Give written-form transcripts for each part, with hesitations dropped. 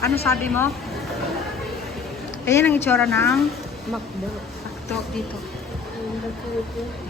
Ano sabi mo? Ayan ang itsura ng McDo. Makto dito.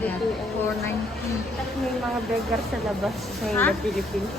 Ayan, 4.19. At may mga burger sa labas sa Ha? Philippines.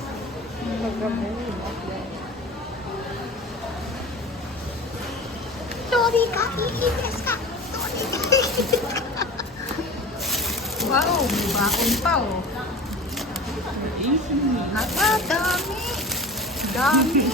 Tori ka, iinis ka! Tori ka, iinis ka! Wow, may baon pa oh. Dami! Dami!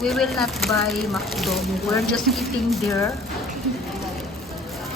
We will not buy McDo. We're just eating there.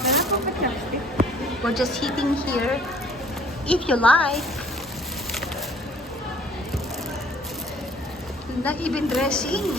Wala po pa chopstick. We're just eating here. If you like. Not even dressing.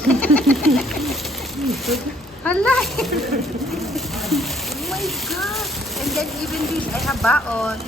Hala! Oh my God! And then even this, I have baon.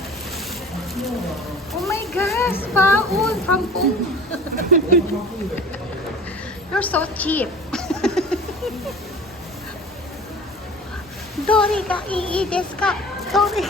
Oh my gosh! Baon from home. You're so cheap. Dori ka, iides ka. Dori.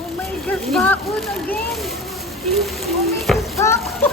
Oh my gosh, baon again. Oh my gosh, baon.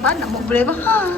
Ba, namoblema ka.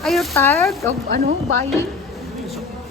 Are you tired of buying?